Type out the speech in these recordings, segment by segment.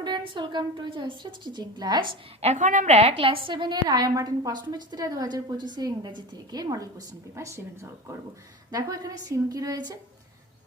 Students, welcome to Joyshree teaching class. এখন আমরা class 7 এর আয়া মার্টিন প্রশ্নবিচিত্রা 2025 এর ইংরেজি থেকে মডেল কোশ্চেন পেপার 7 সলভ করব। দেখো এখানে সিন কি রয়েছে,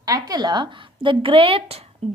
একলা the great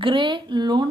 grey loan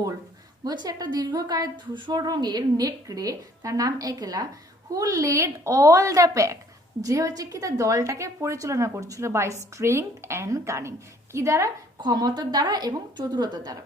wolf, বলছে একটা দীর্ঘকায় ধূসর রঙের নেকড়ে, তার নাম একলা, হু লেড অল দ্য প্যাক, যে হচ্ছে কি তার দলটাকে পরিচালনা করছিল বাই স্ট্রেংথ অ্যান্ড কানিং, কি দ্বারা, ক্ষমতার দ্বারা এবং চতুরতার দ্বারা।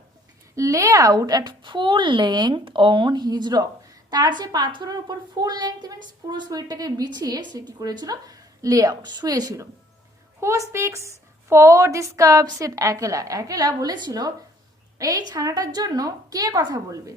লে out at full length on his rock, তার যে পাথরের উপর ফুল লেংথ মিনস পুরো শরীরটাকে বিছিয়ে সে কি করেছিল, লে আউট, শুয়েছিল। Who speaks for this cub said Akela, Akela বলেছিল এই ছানাটার জন্য কে কথা বলবে।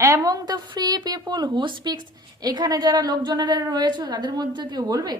Among the free people who speaks, এখানে যারা লোকজনেরা রয়েছে তাদের মধ্যে কেউ বলবে,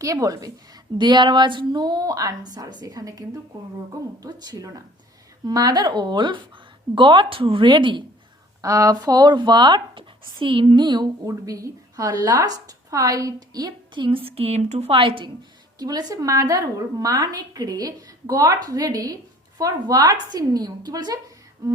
কে বলবে। দেয়ার ওয়াজ নো আনসার, এখানে কিন্তু কোন রকম উত্তর ছিল না। Mother wolf got ready for what she knew would be her last fight if things came to fighting, কি বলেছে, মাদার ওলফ মা নেকড়ে got ready for what she knew, কি বলেছে,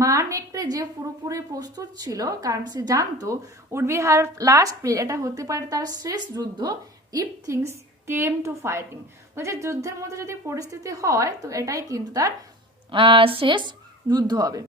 মা নেকড়ে যে পুরোপুরি প্রস্তুত ছিল কারণ সে জানতো উড বি হার লাস্ট ফেট, এটা হতে পারে তার শেষ যুদ্ধ, if things came to fighting, বলছে যুদ্ধের মধ্যে যদি পরিস্থিতি হয় তো এটাই কিন্তু তার শেষ যুদ্ধ হবে।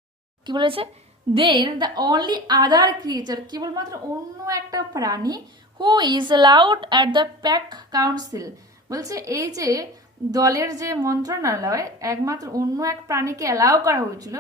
কি বলেছে, দেন দ্য অনলি আদার ক্রিয়েচার, কেবলমাত্র অন্য একটা প্রাণী, who is allowed at the pack council, বলছে এই যে দলের যে মন্ত্রণালয় একমাত্র অন্য এক প্রাণীকে অ্যালাউ করা হয়েছিল,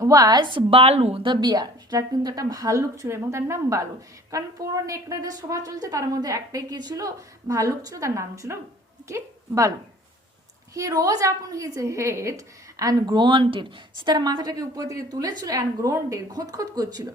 ওয়াজ বালু দ্য বিয়ার, সেটা কিন্তু একটা ভাল্লুক ছিল এবং তার নাম বালু, কারণ পুরো নেকড়েদের সভা চলছে তার মধ্যে একটাই কে ছিল, ভাল্লুক ছিল, তার নাম ছিল কি, বালু। He rose upon his head and grunted, সে তার মাথাটাকে উপর দিকে তুলেছিল অ্যান্ড গ্রন্টেড, খোঁত করছিল।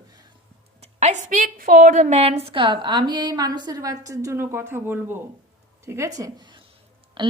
I speak for the man's cub, আমি এই মানুষের বাচ্চার জন্য কথা বলবো, ঠিক আছে।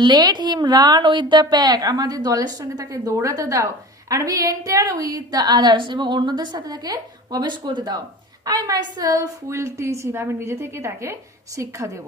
Let him run with the pack, আমাদের দলের সঙ্গে তাকে দৌড়াতে দাও। And be enter with the others, এবং অন্যদের সাথে তাকে প্রবেশ করতে দাও। I myself will teach him, আমি নিজে থেকে তাকে শিক্ষা দেব।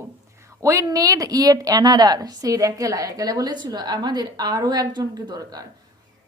উই নিড ইয়েট অ্যানাদার, সেই একলা, একলা বলেছিল আমাদের আরো একজনকে দরকার।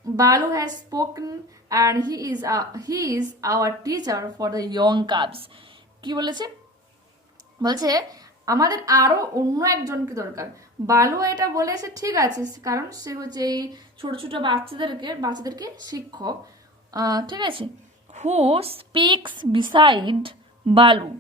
Baloo has spoken and he is our teacher for the young cubs, কি বলেছে, বলছে আমাদের আরো অন্য একজনকে দরকার। বালু এটা বলেছে ঠিক আছে, কারণ সে হচ্ছে এই ছোট ছোট বাচ্চাদেরকে শিক্ষক, ঠিক আছে। হু স্পিক্স বিসাইড বালু,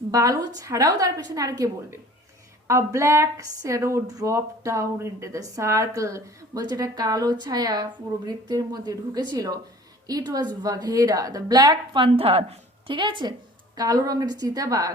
বালু ছাড়াও তার পেছনে আর কে বলবে। আ black shadow drop down into the circle, বলছে এটা কালো ছায়া পুরো বৃত্তের মধ্যে ঢুকেছিল। ইট ওয়াজ বাঘেরা দ্য ব্ল্যাক পান্থার, ঠিক আছে, কালো রঙের চিতাবাঘ,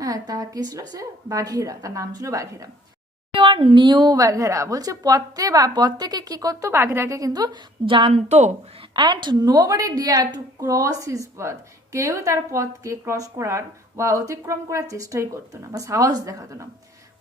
হ্যাঁ তা কি ছিল, সে বাঘেরা, তার নাম ছিল বাঘেরা। নিউ বাঘেরা, বলছে প্রত্যেকে কি করতো, বাঘেরাকে কিন্তু জানতো। And nobody dared to cross his path, কেউ তার পথকে ক্রস করার বা অতিক্রম করার চেষ্টাই করতো না বা সাহস দেখাতো না।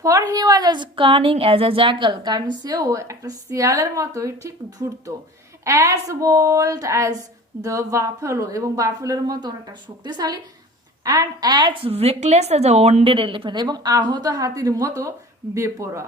For he was as cunning as a jackal, কারণ সেও একটা শিয়ালের মতোই ঠিক ধূর্ত। As bold as the buffalo, এবং বাফেলোর মতো অনেকটা শক্তিশালী। And as reckless as a wounded elephant, এবং আহত হাতির মতো বেপরোয়া।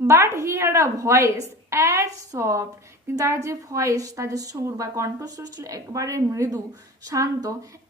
But he had a voice as soft, কিন্তু তার যে ভয়েস, তার যে সুর বা কণ্ঠস্বর ছিল একবারে মৃদু শান্ত।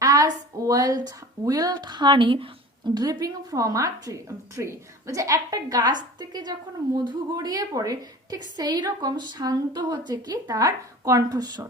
As wild honey dripping from a tree, বলছে একটা গাছ থেকে যখন মধু গড়িয়ে পড়ে ঠিক সেই রকম শান্ত হচ্ছে কি তার কণ্ঠস্বর।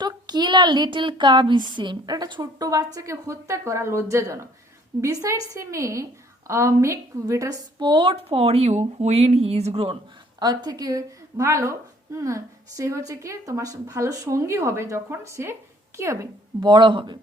To kill a little cub is shame, একটা ছোট্ট বাচ্চাকে হত্যা করা লজ্জাজনক। Besides he may make better sport for you when he is grown, ওর থেকে ভালো সে হচ্ছে কি তোমার ভালো সঙ্গী হবে যখন সে কি হবে, বড় হবে।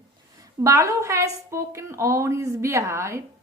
Baloo has spoken on his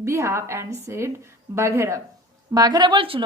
behalf and said Bagheera, Bagheera বলছিল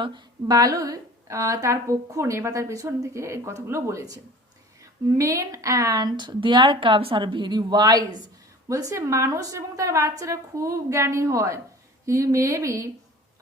বালু তার পক্ষ নিয়ে বা তার পেছন থেকে এই কথাগুলো বলেছে। Men and their cubs are very wise, বলছে মানুষ এবং তার বাচ্চারা খুব জ্ঞানী হয়। He may be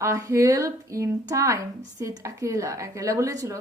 a help in time said Akela, Akela বলেছিল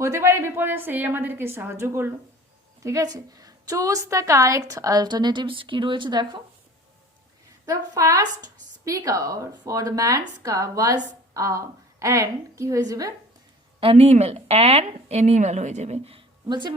হতে পারে বিপদে সেই আমাদেরকে সাহায্য করলো, ঠিক আছে। চুজ দ্য কারেক্ট অল্টারনেটিভস, কি রয়েছে দেখো। The first speaker for the man's cup was an, কি হয়ে যাবে, অ্যানিমেল, অ্যান অ্যানিমেল হয়ে যাবে। বলছে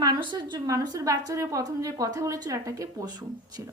মানুষের বাচ্চাদের প্রথম যে কথাগুলো ছিল একটা কি পশু ছিল।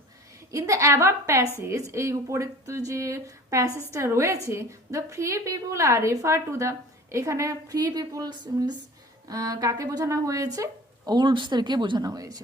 ইন দ্য অ্যাবাভ প্যাসেজ, এই উপরিক্ত যে প্যাসেজটা রয়েছে, the free people are refer to the, এখানে ফ্রি পিপুলস মিনস কাকে বোঝানো হয়েছে? উলভসদেরকে বোঝানো হয়েছে।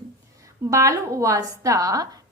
Baloo was the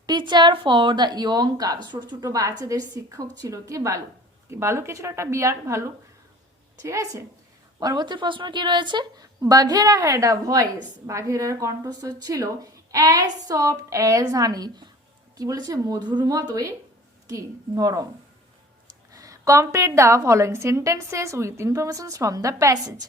teacher for the young cubs, ছোট ছোট বাচ্চাদের শিক্ষক ছিল কি? বালু। বালু কে ছিল? একটা বিয়ার ভালু, ঠিক আছে। পরবর্তী প্রশ্ন কি রয়েছে? বাঘেরা হ্যাড আ ভয়েস, বাঘেরার কণ্ঠস্বর ছিল অ্যাজ সফট অ্যাজ হানি, কি বলেছে? মধুর মতোই কি? নরম। Complete the following sentences with information from the passage.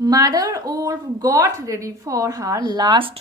Mother Wolf goat ready for her last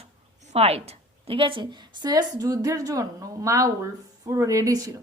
fight, ঠিক আছে, শেষ যুদ্ধের জন্য মা উলফ পুরো রেডি ছিল।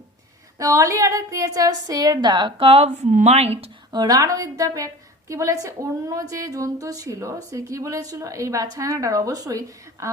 The only other creature said the cub might run with the pack, কি বলেছে? অন্য যে জন্তু ছিল সে কি বলেছিল? এই বাছানাটার অবশ্যই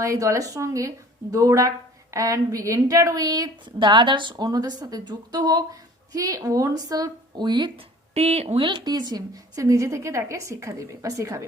এই দলের সঙ্গে দৌড়াক, and be enter with the others, অন্যদের সাথে যুক্ত হোক। He own self will teach him, সে নিজে থেকে তাকে শিক্ষা দেবে বা শেখাবে।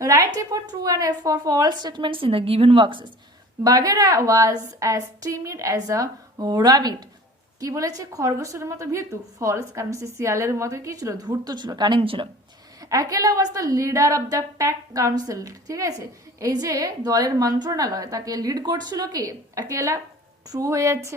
Write for true and for false statements in the given boxes. Bagheera was as timid as a rabbit, কি বলেছে? খরগোশের মতো ভীতু, ফলস, কারণ সে শিয়ালের মতো কি ছিল? ধূর্ত ছিল, কানিং ছিল। Akela was the leader of the pack council, ঠিক আছে, এই যে দলের মন্ত্রণালয় তাকে লিড করছিল কে? অ্যাকেলা, ট্রু হয়ে যাচ্ছে।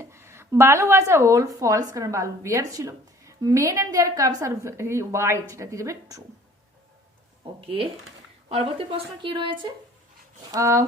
বালু ওয়াজ আ ওল, ফলস, কারণ বালু বিয়ার ছিল। Men and their caps are very white, এটা কি যাবে? ট্রু। ওকে, পরবর্তী প্রশ্ন কি রয়েছে?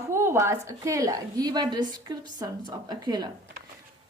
Who was Akela? Give a descriptions of Akela.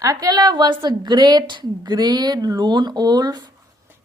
Akela was the great grey lone wolf.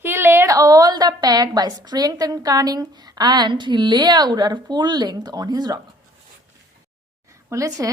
He led all the pack by strength and cunning, and he lay out at full length on his rock. বলেছে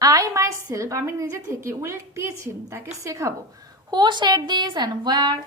I myself, আমি নিজে থেকে, will teach him, তাকে শেখাবো। Who said this and where?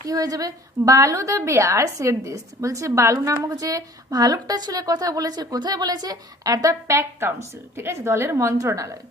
কি হয়ে যাবে? বালু দ্য বেয়ার said this, বলছে বালু নামক যে ভালুকটা ছিল কথা বলেছে, কোথায় বলেছে? অ্যাট দ্য প্যাক কাউন্সিল, ঠিক আছে, দলের মন্ত্রণালয়।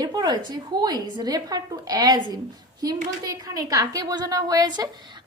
এরপর রয়েছে who is refer to as him, him বলতে এখানে কাকে বোঝানো হয়েছে?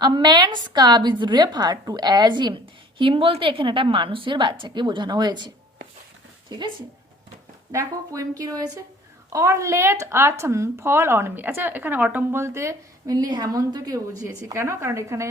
A man's cub is refer to as him, him বলতে এখানে একটা মানুষের বাচ্চাকে বোঝানো হয়েছে, ঠিক আছে। দেখো পোয়েম কি রয়েছে? Or late autumn fall on me, আচ্ছা এখানে অটম বলতে মেনলি হেমন্তকে বুঝিয়েছে, কেন? কারণ এখানে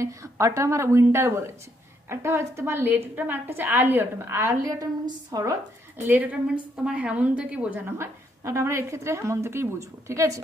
অটম আর উইন্টার বলেছে। একটা হচ্ছে তোমার লেট অটম, একটা হচ্ছে early autumn. Early autumn means শরৎ, লেট অটম মিনস তোমার হেমন্তকে বোঝানো হয়, কারণ আমরা এক্ষেত্রে হেমন্তকেই বুঝবো, ঠিক আছে।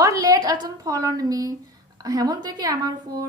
Or late autumn fall on me, হেমন্তকে আমার উপর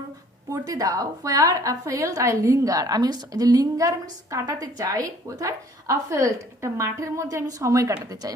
পড়তে দাও। Where a felt I linger, আমি যে লিঙ্গার মিনস কাটাতে চাই, কোথায়? আ ফেল্ট, একটা মাঠের মধ্যে আমি সময় কাটাতে চাই।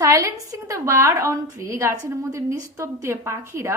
Silencing the bird on tree, গাছের মধ্যে নিস্তব্ধে পাখিরা।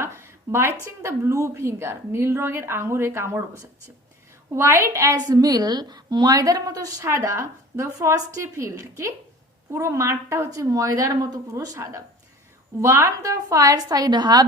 বাইচিং দ্য ব্লু ফিঙ্গার, নীল রঙের আঙুরে কামড় বসাচ্ছে। হোয়াইট অ্যাজ মিল, ময়দার মতো সাদা। দ্য ফ্রস্টি ফিল্ড, কি পুরো মাঠটা হচ্ছে ময়দার মতো পুরো সাদা। Warm the fire side hub,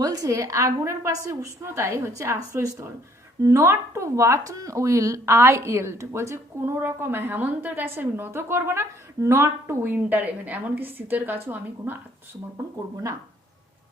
বলছে আগুনের পাশে উষ্ণতাই হচ্ছে আশ্রয়স্থল। Not to wanton will I yield, বলছে কোনো রকম হেমন্তের কাছে আমি নত করবো না। নট টু উইন্টার ইভেন, এমনকি শীতের কাছেও আমি কোনো আত্মসমর্পণ করবো না,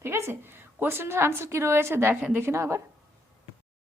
ঠিক আছে। কোশ্চেনের আনসার কি রয়েছে দেখে না আবার।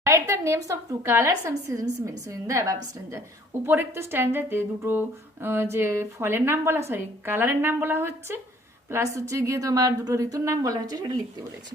Write the names of two colours and seasons mention in the above standard, উপরিক্ত স্ট্যান্ডার্ডে দুটো যে ফলের নাম বলা, সরি কালারের নাম বলা হচ্ছে, প্লাস হচ্ছে গিয়ে তোমার দুটো ঋতুর নাম বলা হচ্ছে, সেটা লিখতে বলেছে।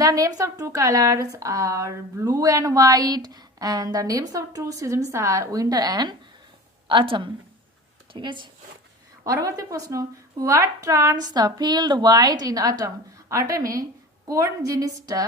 The names of two colours are blue and white, and the names of two seasons are winter and autumn, ঠিক আছে। পরবর্তী প্রশ্ন, what turns the field white in autumn, অটমে কোন জিনিসটা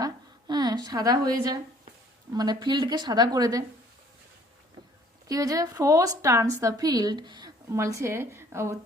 সাদা হয়ে যায়, মানে ফিল্ডকে সাদা করে দেয়? কি হয়ে যাবে? ফ্রোস্ট টার্নস দ্য ফিল্ড, বলছে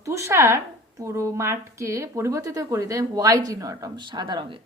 তুষার পুরো মাঠকে পরিবর্তিত করে দেয় হোয়াইট ইন অটম, সাদা রঙের,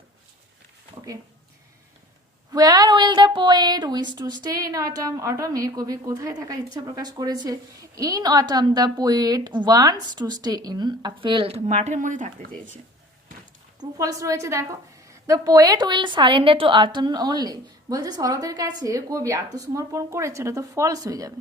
okay. Where will the poet wish to stay in autumn, অটমে কবি কোথায় থাকার ইচ্ছা প্রকাশ করেছে? In autumn the poet wants to stay in a field, মাঠের মধ্যে থাকতে চেয়েছে। ট্রু ফলস রয়েছে দেখো। The poet will surrender to autumn only, বলছে শরতের কাছে কবি আত্মসমর্পণ করেছে, এটা তো ফলস হয়ে যাবে,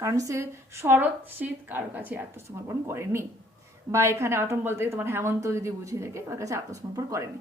কারণ সে শরৎ শীত কারো কাছে আত্মসমর্পণ করেনি, বা এখানে অটম বলতে তোমার হেমন্ত যদি বুঝিয়ে থাকে ওর কাছে আত্মসমর্পণ করেনি।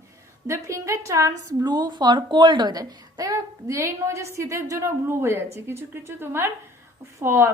The finger turns blue for cold weather, তাই এই নয় যে শীতের জন্য ব্লু হয়ে যাচ্ছে, কিছু কিছু তোমার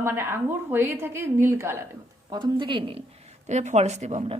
মানে আঙুর হয়েই থাকে নীল কালারের। প্রথম থেকেই নীল, তাহলে ফলস দেব আমরা।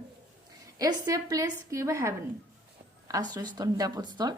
এ সেফ প্লেস কি হবে, হ্যাভেন, আশ্রয়স্থল, নিরাপদস্থল।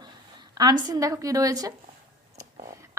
আনসিন দেখো কি রয়েছে,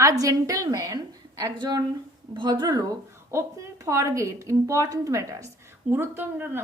আর জেন্টেলম্যান, একজন ভদ্রলোক, ওপেন ফরগেট ইম্পর্টেন্ট ম্যাটার্স,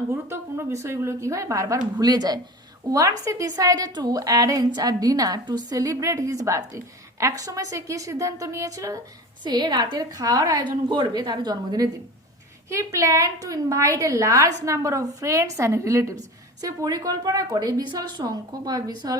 গুরুত্বপূর্ণ বিষয়গুলো কি হয় বারবার ভুলে যায়। Once he decided to arrange a dinner to celebrate his birthday, একসময় সে কি সিদ্ধান্ত নিয়েছিল, সে রাতের খাওয়ার আয়োজন করবে তার জন্মদিনের দিন। He plan to invite a large number of friends and relatives, সে পরিকল্পনা করে বিশাল সংখ্যক বা বিশাল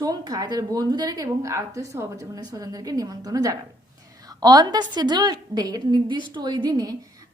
সংখ্যায় তার বন্ধুদেরকে এবং আত্মীয় স্বজনদেরকে নিমন্ত্রণ জানাবে। অন দ্য শিডিউল ডেট, নির্দিষ্ট ওই দিনে,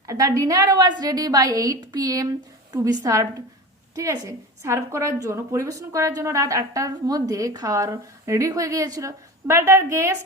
the dinner was ready by 8 PM to be served, ঠিক আছে, সার্ভ করার জন্য, পরিবেশন করার জন্য রাত 8টার মধ্যে খাওয়ার রেডি হয়ে গিয়েছিল। But our guest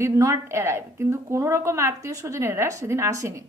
did not arrive, কিন্তু কোনো রকম আত্মীয় স্বজনেরা সেদিন আসেনি।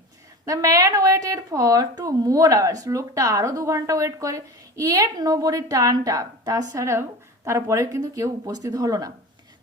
The man waited for 2 more hours, লোকটা আরো 2 ঘন্টা ওয়েট করে। ইয়েট নোবডি টার্নড আপ, তাছাড়াও তারপরে কিন্তু কেউ উপস্থিত হলো না।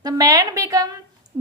The man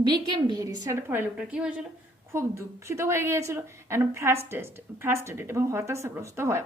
became very sad, ফলে লোকটা কি হয়েছিল, খুব দুঃখিত হয়ে গিয়েছিল, অ্যান্ড ফ্রাস্ট্রেটেড, এবং হতাশাগ্রস্ত হয়।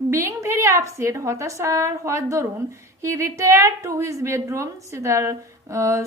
বিং ভেরি আপসেট, হতাশার হওয়ার দরুন, হি রিটায়ার্ড টু হিজ বেডরুম, সে তার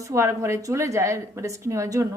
শোয়ার ঘরে চলে যায় রেস্ট নেওয়ার জন্য।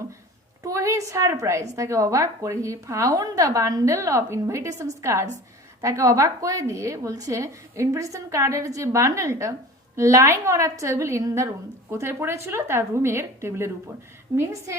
টু হিজ সারপ্রাইজ, তাকে অবাক করে, he found the bundle of invitation cards, তাকে অবাক করে দিয়ে বলছে ইনভিটেশন কার্ডের যে বান্ডেলটা lying on a table in the room, কোথায় পড়েছিল, তার রুমের টেবিলের উপর। মিনস সে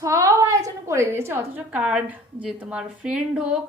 সব আয়োজন করে দিয়েছে, অথচ কার্ড যে তোমার ফ্রেন্ড হোক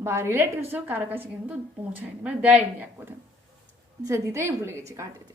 বা রিলেটিভস হোক কারোর কাছে কিন্তু পৌঁছায়নি, মানে দেয়নি, এক কথা সে দিতেই ভুলে গেছে কার্ড দিতে।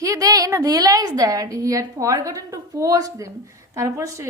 He then realise that he had forgotten to post them, তারপর সে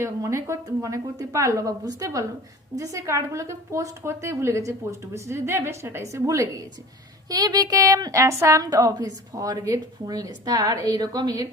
মনে করতে পারলো বা বুঝতে পারলো যে সে কার্ডগুলোকে পোস্ট করতেই ভুলে গেছে, পোস্ট অফিসে যে দেবে সেটাই সে ভুলে গিয়েছে। He became ashamed of his forgetfulness, তার এইরকমের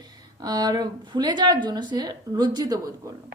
আর ভুলে যাওয়ার জন্য সে লজ্জিত বোধ করলো।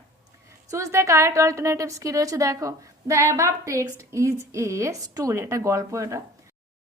চুজ দ্য কারেক্ট অল্টারনেটিভস কি রয়েছে দেখো। The above text is a story, একটা গল্প, এটা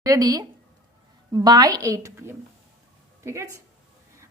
রেডি বাই 8 PM, ঠিক আছে,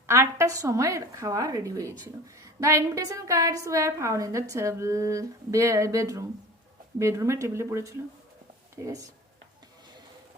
8টার সময় খাওয়া রেডি হয়েছিল। The invitation cards were found in the বেডরুমের টেবিলে পড়েছিল, ঠিক আছে।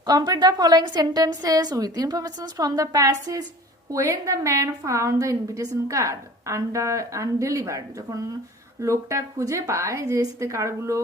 Complete the following sentences with information from the passage. When the man found the invitation card undelivered, যখন লোকটা খুঁজে পায় যে সাথে কার্ডগুলো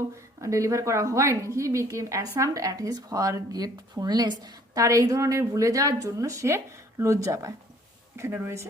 ডেলিভার করা হয়নি, he became ashamed at his forgetfulness, তার এই ধরনের ভুলে যাওয়ার জন্য সে লজ্জা পায়। এখানে রয়েছে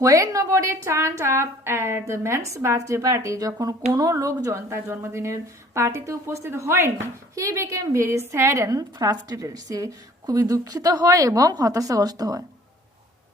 when nobody turned up at the man's birthday party, যখন কোনো লোকজন তার জন্মদিনের পার্টিতে উপস্থিত হয়নি, he became very sad and frustrated, সে খুবই দুঃখিত হয় এবং হতাশাগ্রস্ত হয়।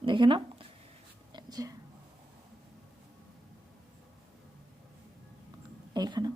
দেখে না, এইখানে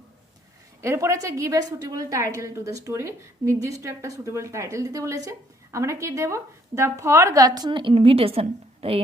এরপর আছে give a suitable title to the story, নির্দিষ্ট একটা সুটেবল টাইটেল দিতে বলেছে। আমরা কি দেব, দ্য ফরগটন ইনভিটেশন, তাই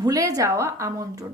ভুলে যাওয়া আমন্ত্রণ,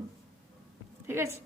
ঠিক আছে।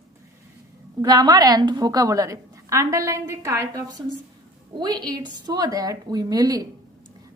Grammar and vocabulary, underline the correct options. We eat so that we may live,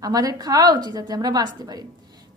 আমাদের খাওয়া উচিত যাতে আমরা বাঁচতে পারি।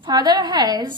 Father has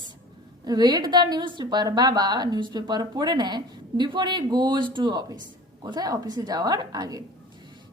read the newspaper, বাবা নিউজ পেপার পড়ে নেয় before he goes to office, কোথায়, অফিসে যাওয়ার আগে।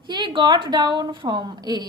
He got down from a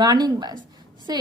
running bus, সে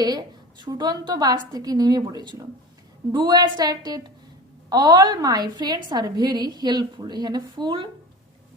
ছুটন্ত বাস থেকে নেমে পড়েছিল। Do as directed, all my friends are very helpful, এখানে ফুল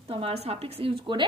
তোমার সাফিক্স ইউজ করে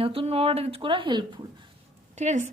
নতুন ওয়ার্ড ইউজ করা হেল্পফুল, ঠিক আছে।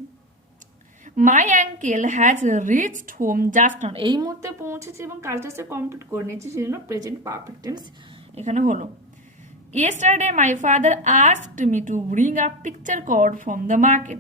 My uncle has reached home just now, এই মুহূর্তে পৌঁছেছে এবং কাজটা সে কমপ্লিট করে নিয়েছে, সেই জন্য প্রেজেন্ট পারফেক্ট টেন্স এখানে হলো। Yesterday my father asked me to bring a picture card from the market.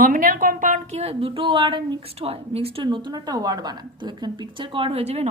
Nominal compound কি হয়, দুটো ওয়ার্ড মিক্সড হয়, মিক্সড হয়ে নতুন একটা ওয়ার্ড বানান, তো এখানে পিকচার কার্ড হয়ে যাবে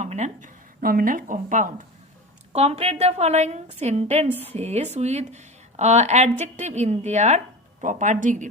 nominal compound. Complete the following sentences with adjective in their proper degree.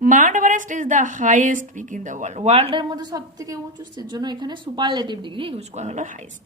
Mount Everest is the highest peak in the ওয়ার্ল্ডের মধ্যে সব থেকে উঁচু, সেজন্য এখানে সুপারলেটিভ ডিগ্রি ইউজ করা হলো highest.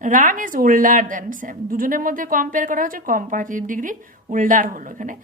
Ram is older than Sam, দুজনের মধ্যে কম্পেয়ার করা হচ্ছে, কম্পারেটিভ ডিগ্রি ওল্ডার হলো এখানে।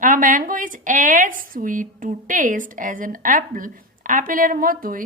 A mango is as sweet to taste as an apple, আপেলের মতোই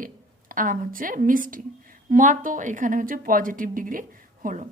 আম হচ্ছে মিষ্টি, মতো এখানে হচ্ছে পজিটিভ ডিগ্রি হলো।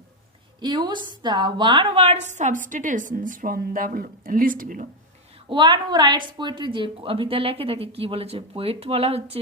Use the one word substitutions from the list below. One who writes poetry, যে কবিতা লেখে তাকে কি বলেছে, পোয়েট বলা হচ্ছে।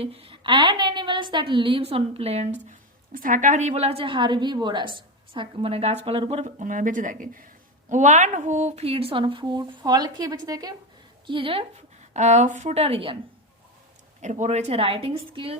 And animals that lives on plants, শাকাহারি বলা হচ্ছে হার্বিভোরাস, মানে গাছপালার উপর বেঁচে থাকে। One who feeds on fruit, ফল খেয়ে বেঁচে থাকে, কি হয়ে যাবে, ফ্রুটারিয়ান। এরপর রয়েছে রাইটিং স্কিল,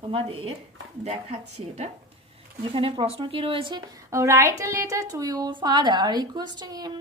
তোমাদের দেখাচ্ছি এটা, যেখানে প্রশ্ন কি রয়েছে, write a letter to your father requesting him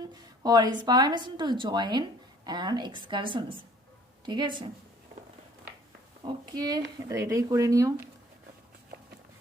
for his permission to join and excursions. ঠিক আছে, ওকে, এটাই করে নিও।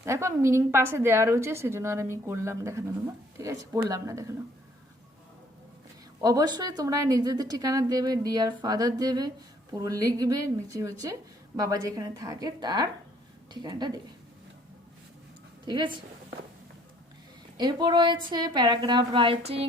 দেখো মিনিং পাশে দেওয়া রয়েছে, সেজন্য আর আমি করলাম দেখানো না, ঠিক আছে, পড়লাম না দেখানো। অবশ্যই তোমরা নিজেদের ঠিকানা দেবে, ডিয়ার ফাদার দেবে, পুরো লিখবে, নিচে হচ্ছে বাবা যেখানে থাকে তার ঠিকানাটা দেবে। ঠিক আছে, এরপর রয়েছে paragraph writing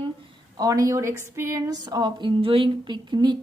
on your experience of enjoying picnic.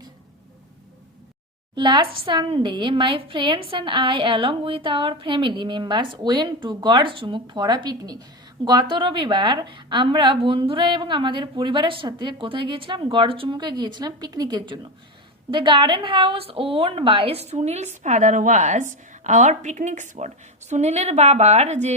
Last Sunday, my friends and I, along with our family members, went to Garchumuk for a picnic. গত রবিবার আমরা বন্ধুরা এবং আমাদের পরিবারের সাথে কোথায় গিয়েছিলাম, গড়চুমুকে গিয়েছিলাম পিকনিকের জন্য। The garden house owned by Sunil's father was our picnic spot. সুনীলের বাবার যে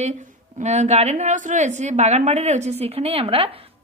গার্ডেন হাউস রয়েছে, বাগান বাড়ি রয়েছে, সেখানেই আমরা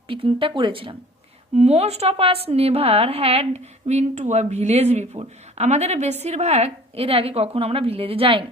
পিকনিকটা করেছিলাম। Most of us never had been to a village before, আমাদের বেশিরভাগ এর আগে কখনো আমরা ভিলেজে যাইনি।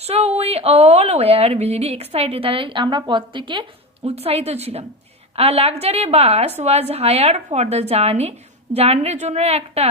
So we all were very excited, তাই আমরা প্রত্যেকে উৎসাহিত ছিলাম। A luxury bus was hire for the জার্নির জন্য একটা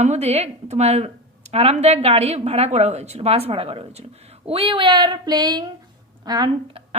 আমাদের তোমার আরামদায়ক গাড়ি ভাড়া করা হয়েছিল, বাস ভাড়া করা হয়েছিল। We were playing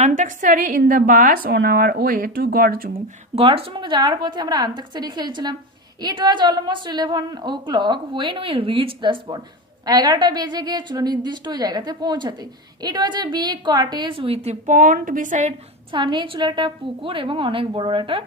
Antakshari in the bus on our way to Garchumuk যাওয়ার পথে আমরা আন্তাক্ষরী খেলছিলাম। It was almost 11 o'clock when we reach the spot, 11টা বেজে গিয়েছিল নির্দিষ্ট ওই জায়গাতে পৌঁছাতে। It was a big cottage with a pond beside, সামনেই ছিল একটা পুকুর এবং অনেক বড় একটা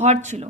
ঘর ছিল।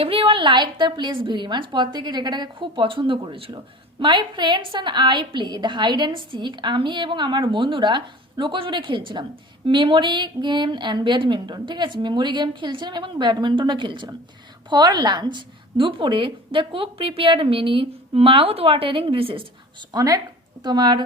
Everyone like the place very much, প্রত্যেকে জায়গাটাকে খুব পছন্দ করেছিল। My friends and I played hide and seek, আমি এবং আমার বন্ধুরা লোকজুড়ে খেলছিলাম। মেমোরি গেম অ্যান্ড ব্যাডমিন্টন, ঠিক আছে, মেমোরি গেম খেলছিলাম এবং ব্যাডমিন্টনও খেলছিলাম। ফর লাঞ্চ, দুপুরে the cook prepared many mouth watering dishes, অনেক তোমার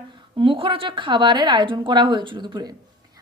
মুখরোচক খাবারের আয়োজন করা হয়েছিল দুপুরে।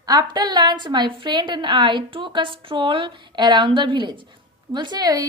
After lunch my friend and I took a stroll around the village, বলছে এই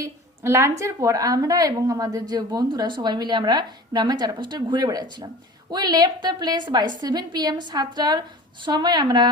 লাঞ্চের পর আমরা এবং আমাদের যে বন্ধুরা সবাই মিলে আমরা গ্রামের চারপাশটা ঘুরে বেড়াচ্ছিলাম। We left the place by 7 PM, 7টার সময় আমরা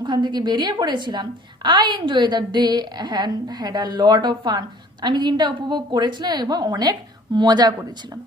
ওখান থেকে বেরিয়ে পড়েছিলাম। I enjoy the day and had a lot of fun, আমি দিনটা উপভোগ করেছিলাম এবং অনেক মজা করেছিলাম।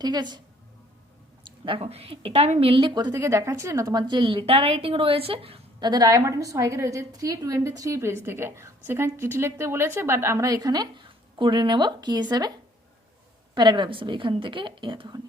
ঠিক আছে, দেখো এটা আমি মেনলি কোথা থেকে দেখাচ্ছি না, তোমার যে লেটার রাইটিং রয়েছে তাদের রায়মার্টিন সহায়িকা রয়েছে 323 পেজ থেকে, সেখানে চিঠি লিখতে বলেছে, বাট আমরা এখানে করে নেব কি হিসাবে, প্যারাগ্রাফ হিসাবে, এখান থেকে এতখানি।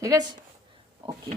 ঠিক আছে, ওকে।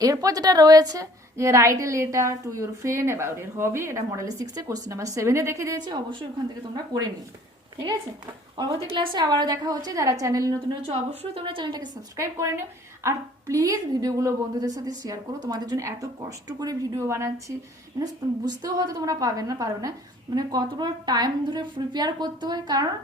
এরপর যেটা রয়েছে যে right a letter to your friend about এর হবি, এটা মডেল 6-এ কোশ্চেন নাম্বার 7-এ দেখে দিয়েছি, অবশ্যই ওখান থেকে তোমরা করে নিও। ঠিক আছে, পরবর্তী ক্লাসে আবারও দেখা হচ্ছে। যারা চ্যানেলে নতুন হচ্ছে অবশ্যই তোমরা চ্যানেলটাকে সাবস্ক্রাইব করে নিও, আর প্লিজ ভিডিওগুলো বন্ধুদের সাথে শেয়ার করো। তোমাদের জন্য এত কষ্ট করে ভিডিও বানাচ্ছি, মানে বুঝতেও হয়তো তোমরা পারবে না, মানে কতটা টাইম ধরে প্রিপেয়ার করতে হয়, কারণ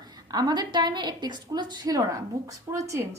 আমাদের টাইমে এই টেক্সটগুলো ছিল না, বুকস পুরো চেঞ্জ।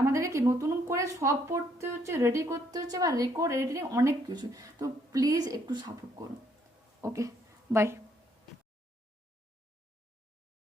আমাদেরকে কি নতুন করে সব পড়তে হচ্ছে, রেডি করতে হচ্ছে, বা রেকর্ড এডিটিং অনেক কিছু। তো প্লিজ একটু সাপোর্ট করো। ওকে, বাই।